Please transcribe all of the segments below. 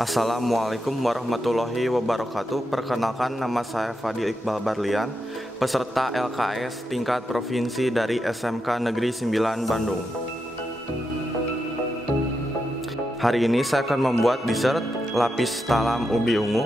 Assalamualaikum warahmatullahi wabarakatuh. Perkenalkan, nama saya FADHIL IQBAL BARLIAN, peserta LKS tingkat provinsi dari SMK Negeri 9 Bandung. Hari ini saya akan membuat dessert lapis talam ubi ungu,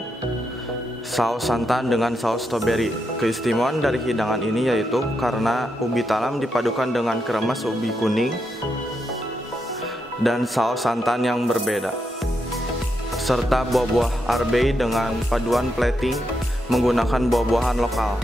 saus santan dengan saus strawberry. Keistimewaan dari hidangan ini yaitu karena ubi talam dipadukan dengan kremes ubi kuning dan saus santan yang berbeda, serta buah-buah arbei dengan paduan plating menggunakan buah-buahan lokal.